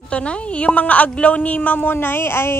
Ito na, yung mga aglaw ni Mamo Nay ay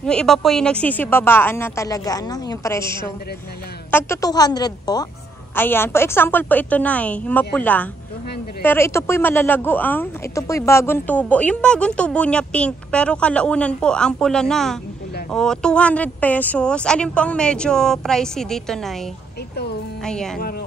yung iba po yung nagsisibabaan na talaga ano, yung presyo. 200 na lang. Tagto 200 po. Ayan, po example po ito Nay, yung mapula. 200. Pero ito po'y malalago ah. Ito po'y bagong tubo. Yung bagong tubo niya pink, pero kalaunan po ang pula na. O 200 pesos. Alin po ang medyo pricey dito Nay? Itong Ayan. moro,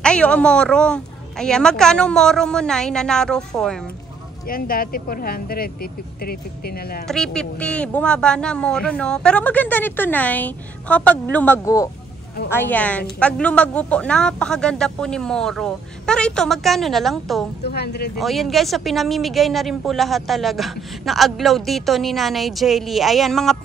Ay, o moro. Ayan, magkano moro mo Nay na narrow form? yan dati 400, 350 na lang. 350, bumaba na moro no. Pero maganda nito Nay, kapag lumago. Oo, Ayan, maganda siya. pag lumago po, napakaganda po ni Moro. Pero ito, magkano na lang to? 200 din. O yan guys, so pinamimigay na rin po lahat talaga ng aglaw dito ni Nanay Jelly. Ayan, mga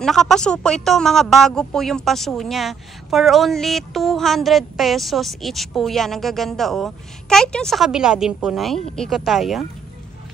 nakapaso po ito, mga bago po yung paso niya. For only 200 pesos each po yan. Ang gaganda oh. Kahit yung sa kabila din po Nay, ikot tayo.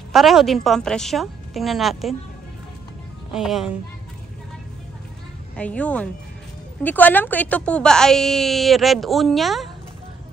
Pareho din po ang presyo. Tingnan natin. Ayan. Ayun. Hindi ko alam kung ito po ba ay red unya.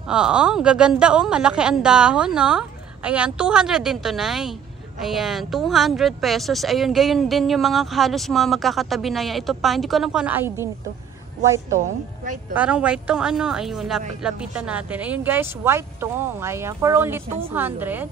Oo, gaganda oh, malaki ang dahon, no? Ayan, 200 din to Nay. Ayan, 200 pesos. Ayun, gayon din yung mga halos mga magkakatabi na yan. Ito pa, hindi ko alam kung ano ID nito. White tong. Parang white tong ano, ayun, lapitan natin. Ayun guys, white tong. Ayan, for only 200.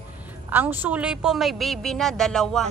Ang suloy po may baby na, dalawa.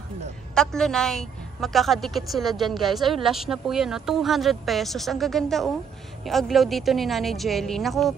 Tatlo Nay. Magkakadikit sila dyan guys. Ayun, lash na po yan, no? 200 pesos. Ang gaganda, oh. Yung aglaw dito ni Nanay Jelly. Naku,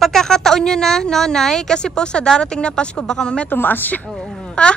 pagkakataon nyo na, no, Nay? Kasi po sa darating na Pasko, baka mamaya tumaas siya. Oo nga.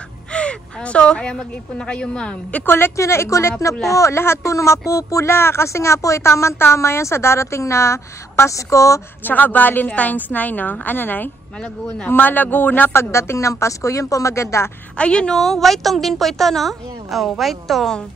So, kaya mag-ipon na kayo, ma'am. i-collect nyo na, i-collect na po. Lahat po na mapupula. Kasi nga po, tamang-tama yan sa darating na Pasko, tsaka Valentine's Night, no? Ano, Nay? Malaguna. Malaguna pagdating ng Pasko. Yun po maganda. Ayun, no? White tong din po ito, no? Ayan, Oh, white tong.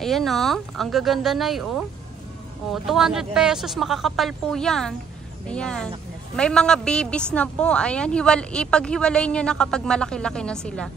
Ayan, no? Ang gaganda na oh. Oh, 200 pesos. Makakapal po yan. Ayan. May mga babies na po. Ayan. Ipaghiwalay nyo na kapag malaki-laki na sila.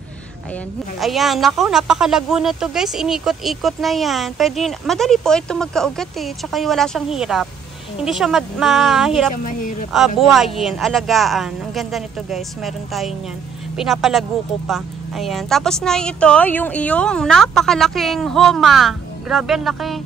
Ayan. Ayan. Nako, napakalago na to guys. Inikot-ikot na yan. Pwede, madali po ito magkaugat eh. Tsaka wala siyang hirap. Hindi siya mahirap buhayin, alagaan. Ang ganda nito guys. Meron tayo niyan. Pinapalago ko pa. Ayan. Tapos na ito, yung iyong napakalaking homa. Grabe, ang laki.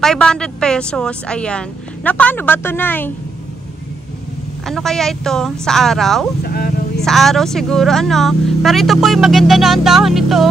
500 pesos. Ayan. Na paano ba ito, Nay? Ano kaya ito? Sa araw? Sa araw yan. Sa araw siguro, ano. Pero ito po, yung maganda na ang dahon nito.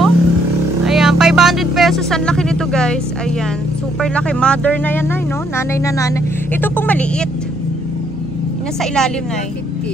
Ayan, 500 pesos. Ang laki nito, guys. Ayan. Super laki. Mother na yan, Nay, no? Nanay na nanay. Ito pong maliit. Nasa ilalim, Nay.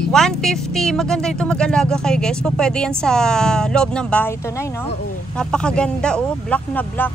150. Maganda ito mag-alaga kayo, guys. Po, pwede yan sa loob ng bahay ito, Nay, no? Oo. Napakaganda, oh. Black na black.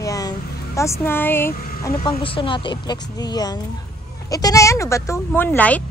Ayan. Tapos, Nay, ano pang gusto natin i-flex diyan? Ito, Nay, ano ba to? Moonlight?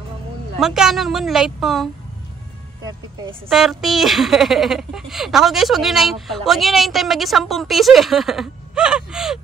Moonlight. Magkano ang moonlight mo? 30 pesos. 30. Ako, guys, wag yun na hintay mag-10 piso.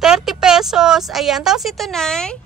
30 pesos. Ayan. Tapos ito, Nay.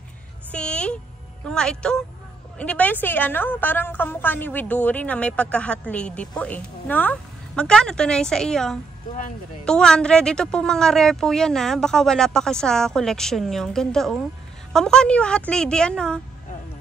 Ano nga ito? Hindi ba yun ano? Parang kamukha ni Widuri na may pagka-hot lady po eh. No? Magkano to, Nay, sa iyo? 200. 200. Ito po mga rare po yan ha. Baka wala pa ka sa collection nyo. Ganda oh. Kamukha ni hot lady ano.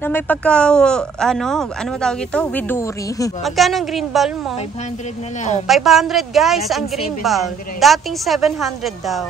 Na may pagka, ano tawag ito? Widuri. Magkano ang green ball mo? 500 na lang. Oh, 500 guys Dating ang green 700. ball. Dating 700 daw.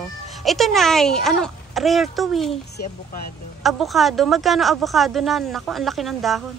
Ito, Nay. Anong rare to eh? Si avocado. Avocado. Magkano avocado na? Naku, ang laki ng dahon.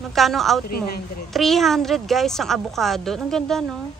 Magkano out mo? 300 guys ang avocado. Ang ganda, no?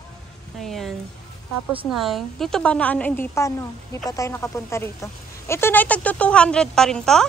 Ayan. Tapos, Nay, dito ba na ano? Hindi pa, no? Hindi pa tayo nakapunta rito. Ito, Nay, tagto 200 pa rin to?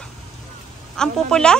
Ang pupula?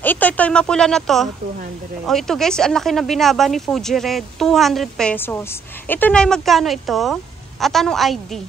Ito, yung mapula na to. 200. Oh, ito guys, ang laki na binaba ni Fuji Red. 200 pesos. Ito, Nay, magkano ito? At anong ID?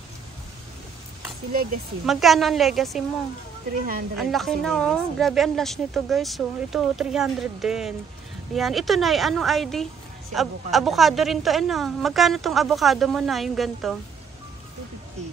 Si Legacy. Magkano ang legacy mo? 300. Ang laki na, oh. Grabe ang lash nito, guys. Oh. Ito, 300 din. Yan. Ito, Nay, anong ID? Si Avocado rin to, ano? Magkano tong avocado mo na, yung ganito?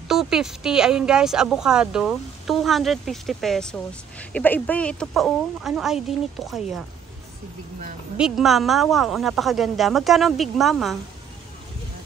250. Ayun, guys, avocado. 250 pesos. Iba-iba eh. Ito pa, oh. Anong ID nito kaya? Si Big Mama. Big Mama. Wow, napakaganda. Magkano ang Big Mama?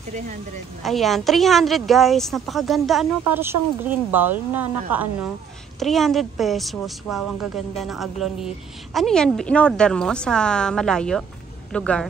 300 na. Ayan, 300 guys. Napakaganda, ano, para siyang green ball na naka-ano. 300 pesos. Wow, ang gaganda ng aglaw ni... Ano yan, in-order mo sa malayo? Lugar?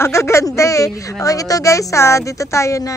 Ang gaganda eh. Mahilig Oh, manood ito guys ng ha, live. dito tayo na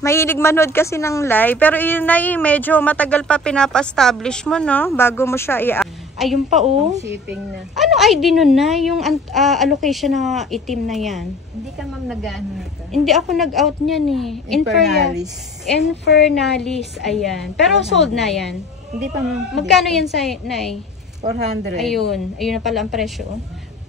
Mahilig manood kasi ng live. Pero yun na medyo matagal pa pinapa-establish mo, no? Bago mo siya Ayun pa oh. Ang shipping na. Ano ID nun na? Yung allocation na itim na yan. Hindi ka ma'am nag-ano nito. Hindi ako nag-out niyan eh. Infernalis. Infernalis. Ayan. Pero sold na yan. Hindi pa ma'am. Magkano yan sa Nay? 400. Ayun. Ayun na pala ang presyo. oh.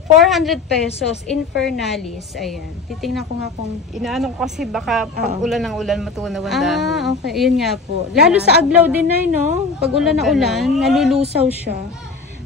400 pesos. Infernalis. Ayan. Titingnan ko nga kung... Inaano ko kasi baka pag ulan ng ulan matunaw ang dahon. okay. Yun nga po. Lalo sa aglaw din na no? Pag ulan na ulan, nalulusaw siya.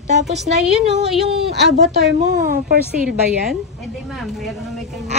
Tapos na yun yung avatar mo, for sale ba yan? Hindi ma'am, meron na may kanya.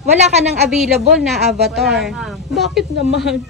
Wala ka nang available na avatar. Wala, ma'am. Bakit naman?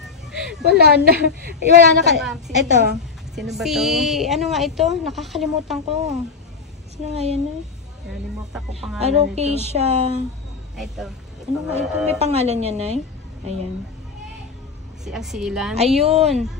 Wala na. Wala na ka. Ito, ma'am, Ito. Sino ba Si, to? ano nga ito? Nakakalimutan ko. Sino nga yan eh? Nalimutan ko pangalan Alocasia. Ito. Ano nga ito? May pangalan yan ay? Ayan. Si Asilan. Ayun.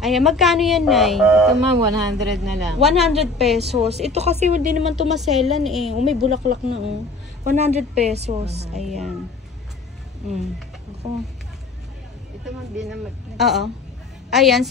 Ayan, magkano yan, Nay? Ito ma'am, 100 na lang. 100 pesos. Ito kasi hindi naman tumaselan eh. May bulaklak na 100 pesos. Ayan. Ako. Ito ma'am, di naman. Oo. Ayan,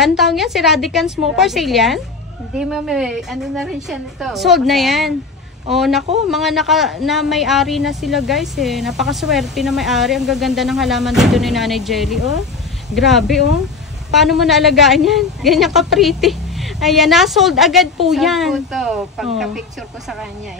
ang tawag yan? Si Radicans mo. For sale yan? Hindi ma'am, ano na rin siya nito. Sold na yan. Oh, naku, mga na may-ari na sila guys eh. Napakaswerte na may-ari. Ang gaganda ng halaman dito ni Nanay Jelly. Oh, grabe oh. Paano mo naalagaan yan? Ganyan ka pretty. Ayan, na-sold agad po yan. Saan po to? Pagka-picture ko sa kanya.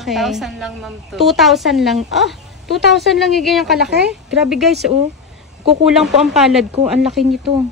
Okay. 2,000 lang ma'am to. 2,000 lang. 2,000 lang yung ganyang kalaki. Grabe guys, oh. Kukulang po ang palad ko. Ang laki nito.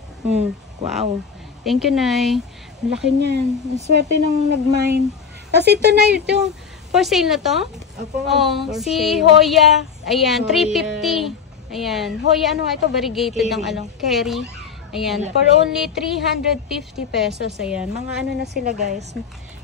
Wow. Thank you, Nay. Ang laki niyan. Ang swerte ng nag-mine. Kasi ito na ito. For sale na to? Opo, ma'am. For Si sale. Hoya. Ayan, Hoya. 350. Ayan. Hoya, ano nga ito? Variegated ng Kerry. Ayan. For only 350 pesos. Ayan. Mga ano na sila, guys.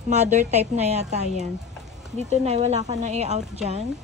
Mother type na yata yan. Dito na, wala ka na i-out dyan.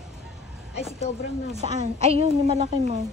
Ay, si Cobrang ma'am. Saan? Ayun, yung malaki mo.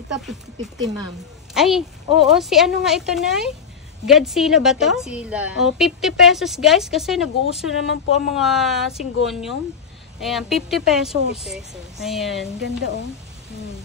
Ito, 50-50 ma'am. Ay, oo. Si ano nga ito, Nay? Godzilla ba to? Sila. 50 pesos, guys. Kasi nag-uuso naman po ang mga syngonium. Ayan, 50 pesos. 50 pesos. Ayan, ganda oh.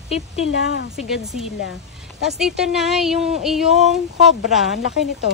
50 lang si Godzilla. Tapos dito na yung iyong cobra. Ang laki nito.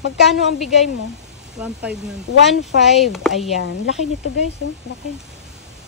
Magkano ang bigay mo? 1.5 ma'am. 1.5. Ayan. Laki nito guys. Oh. Laki.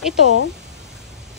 Ito.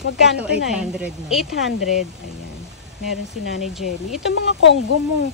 Magkano Ito, ito na 800 ma'am. 800. Ayan. Meron si Nanay Jelly. Ito mga Congo mo.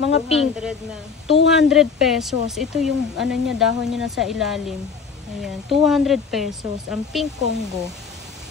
Mga pink. 200 na. 200 pesos. Ito yung ano niya, dahon niya na sa ilalim. Ayan. 200 pesos. Ang pink Congo.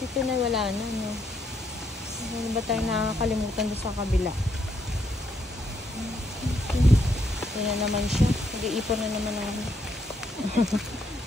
Ito na wala na. No? Ano ba tayo nakakalimutan doon sa kabila? Ayan naman siya. Nag-iipon na naman ang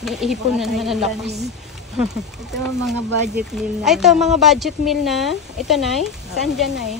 nag-iipon na naman ang lakas. Ito mga budget meal na. Ito mga budget meal na. Ito Nay. Saan dyan Nay?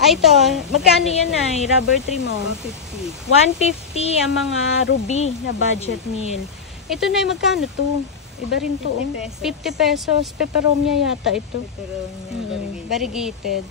Ito. Magkano yan Nay? Rubber tree mo. 150. 150 ang mga ruby na budget meal. Ito Nay, magkano to? Iba rin to. 50 pesos. 50 pesos. Peperomia yata ito. Pepperoni. Variegated.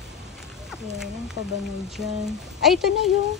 Yan, ang kabanal dyan. Ay, ito na yung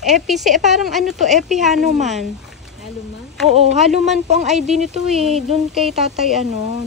Epi. Parang ano to, Epi Hanuman. Haluman? Oo, Hanuman po ang ID nito eh. Doon kay tatay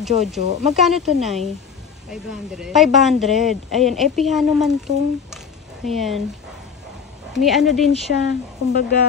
Jojo. Magkano to, Nay? 500. 500. Ayan, Epi Hanuman to. Ayan. May ano din siya. Kumbaga,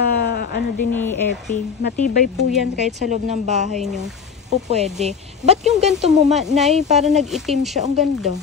ano din ni Epi. Matibay po yan kahit sa loob ng bahay nyo. Po pwede. Ba't yung ganito mo, Nay, para nag-itim siya? Ang ganda.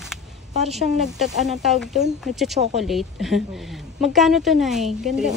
Para siyang anong tawag doon? Nagcha-chocolate. Magkano to, Nay? Ganda.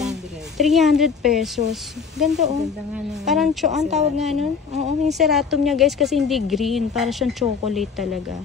300 pesos. Ganda, oh. Ganda nga naman. Parang ang tawag nga nun. Oo, yung seratum niya, guys, kasi hindi green. Para siyang chocolate talaga.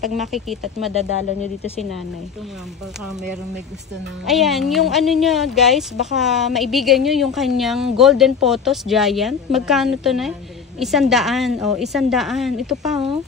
Pag makikita at madadalo niyo dito si Nanay. Ito nga, baka meron may gusto na. Ayan, yung ano niya, guys, baka maibigay niyo yung kanyang Golden Photos Giant. Magkano to, Nay? 100. Oh, 100. Ito pa, oh.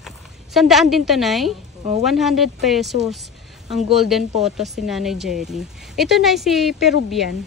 100 din to, Nay. Oh, 100 pesos ang Golden Photos si Nanay Jelly. Ito na si Peruvian.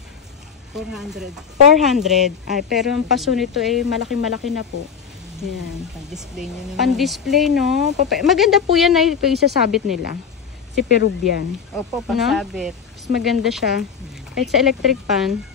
400. 400. Ay, pero ang paso nito ay malaki-malaki na po. Ayan. Pang-display nyo naman. Pan-display, no? Maganda po yan ay isasabit nila. Si Peruvian. Opo, pasabit. Mas maganda siya. At sa electric fan.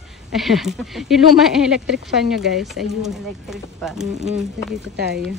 Yung luma electric fan nyo, guys. Ayun. Electric pa. Dito tayo.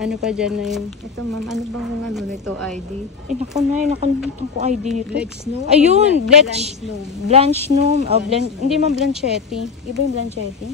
Ano pa dyan na yun? Ito ma'am, ano bang ano nito ID? Eh, naku na, nakalimutan ko ID nito. Blanche Snow? Ayun, Blanche Snow. Blanche Noom. Oh, hindi man Blanchetti. Iba yung Blanchetti?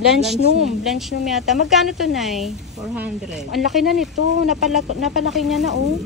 Blanche Noom. Blanche Noom yata. Magkano to, Nay? 400. Ang laki na nito. Napalaki niya na, oh.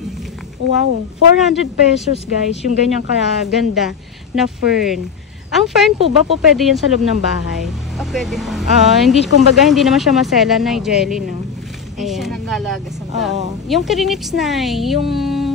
Wow. 400 pesos, guys. Yung ganyang kaganda na fern. Ang fern po ba po pwede yan sa loob ng bahay? Oh, pwede po. Hindi, kumbaga, hindi naman siya masela na jelly, no? Hindi siya nangalaga sa dami. Oo. Yung crinips na, yung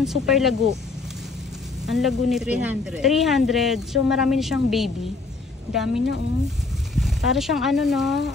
super lago. Ang lago nito. 300. 300. So, marami na siyang baby. Dami na, oh. Para siyang ano, no?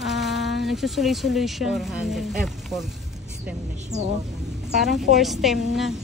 Nagsusuloy-suloy siya. 400. 4 stem na siya. Oo. Parang 4 stem na.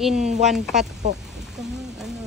In one pot po. Ito ano,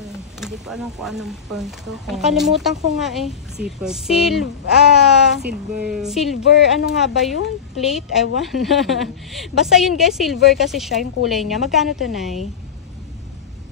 hindi ko alam kung anong fern to. Nakalimutan ko nga eh. Silver. Silver, ano nga ba yun? Plate? Ewan. Basta yun guys, silver kasi siya, yung kulay niya. Magkano to, Nay?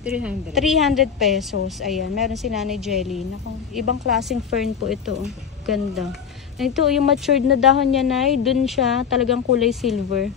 300. 300 pesos. Ayan, meron si Nanay Jelly. Naku, ibang klaseng fern po ito. Oh. Ganda. Ito, yung matured na dahon niya, Nay, dun siya talagang kulay silver.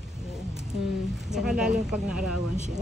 Saka lalo pag naarawan siya.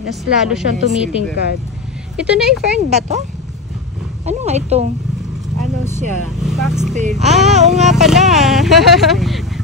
Mas lalo siyang tumitingkad. Ito na yung fern ba to? Ano nga ito? Ano siya? Foxtail. Oo nga pala.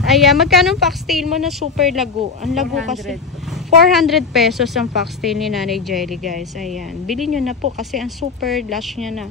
Ayan, magkano ang foxtail mo na super lago? Ang lago kasi. 400 pesos ang foxtail ni Nanay Jelly, guys. Ayan. Bili nyo na po kasi ang super lush niya na.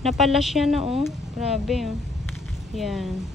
Napalash niya na, oh. Grabe, oh. Yan.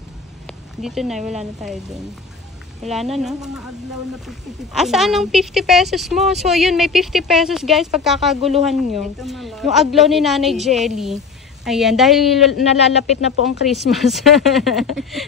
Dito na, wala na tayo dun. Wala na, no? Mga adlaw na 50-50. Saan ang 50 pesos mo? So, yun, may 50 pesos, guys, pagkakaguluhan nyo. Yung aglaw ni Nanay Jelly. Ayan, dahil nalalapit na po ang Christmas.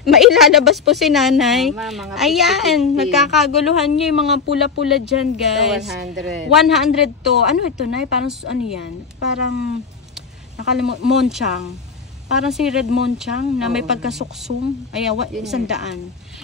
Mailalabas po si Nanay. Ayan, nagkakaguluhan nyo yung mga pula-pula dyan, guys. 100. 100 to. Ano ito, Nay? Parang, ano yan? Parang, monchang. Parang si Red Monchang na may pagkasuksum. Ayan, 100.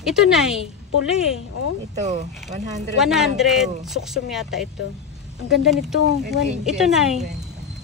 Ito, Nay, puli. Oh. Ito, 100. 100. Suksum yata ito. Ang ganda nito. Ito, Nay.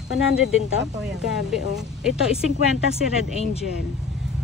100 din to? Gabi, oh. Ito, 50 si Red Angel.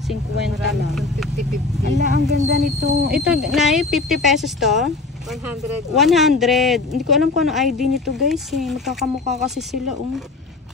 50 lang. 50-50. Ala, ang ganda nito. Ito, Nay, 50 pesos to? 100. 100. Hindi ko alam kung ano ID nito, guys. Magkakamukha kasi sila, oh.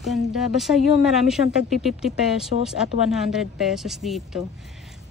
Ganda. Basta yun, marami siyang tag 50 pesos at 100 pesos dito.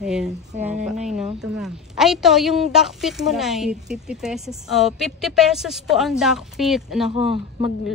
Ayan. Kaya Nay, no? Ito, ma'am. Ay, ito, yung duck feet mo, Nay. 50 pesos. Oh, 50 pesos po ang duck feet. Nako,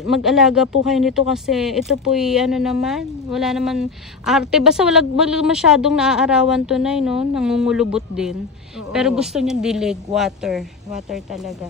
mag-alaga po kayo nito kasi ito po ano naman, wala naman arte. Basta wala masyadong naaarawan to, Nay, no? Nangungulubot din. Pero gusto niya dilig, water. Water talaga.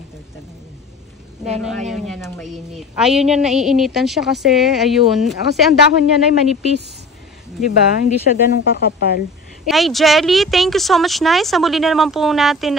Pero ayaw niya nang mainit. Ayaw niya naiinitan siya kasi, ayun. Kasi ang dahon niya, Nay, manipis. Diba? Hindi siya ganun kakapal. Nay Jelly, thank you so much, Nay. Sa muli na naman po natin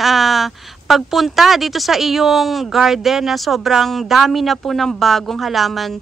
pagpunta dito sa iyong garden na sobrang dami na po ng bagong halaman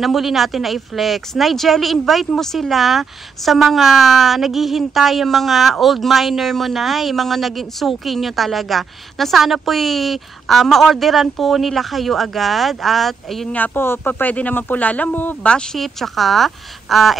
na muli natin na i-flex. Nay Jelly, invite mo sila sa mga naghihintay, yung mga old miner mo, Nay, mga suki nyo talaga. Na sana po'y ma-orderan po nila kayo agad. At ayun nga po, pwede naman po Lalamove, Baship, tsaka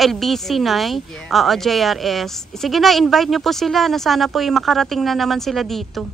LBC, Nay. Oo, JRS. Sige na, invite nyo po sila na sana po'y makarating na naman sila dito.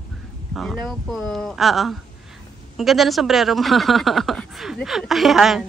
Oh. Hello po. Oo. Ang ganda ng sombrero mo. Ayan.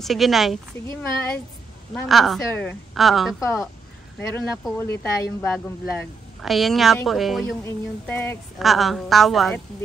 Sige, Nay. Sige, ma'am, sir. Oo. Ito po. Meron na po ulit tayong bagong vlog. Ayan nga po Hintayin ko eh. po yung inyong text o tawag. sa FB.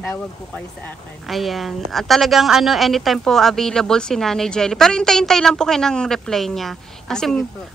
Tawag po kayo sa akin. Ayan. At talagang anytime po available si Nanay Jelly. Pero hintay-hintay lang po kayo ng reply niya. Kasi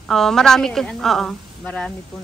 marami kasi, ka marami pong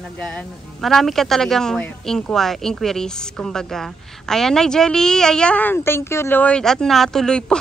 marami ka talagang inquiries, kumbaga. Ayan, Nay Jelly, ayan. Thank you, Lord. At natuloy po.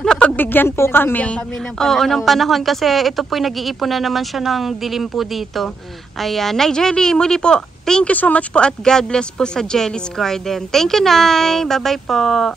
Napagbigyan po kami. Oo, ng panahon kasi ito po nag-iipon na naman siya ng dilim po dito. Ayan, Nay Jelly, muli po. Thank you so much po at God bless po sa Jelly's Garden. Thank you, Nay. Bye-bye po.